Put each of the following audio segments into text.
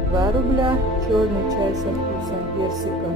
2 рубля, черный чай со вкусом персика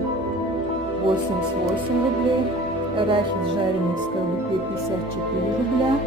88 рублей, арахис жареный в скорлупе 54 рубля,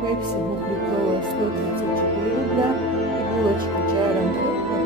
пепси 2-литровая 134 рубля и булочка чай ранкет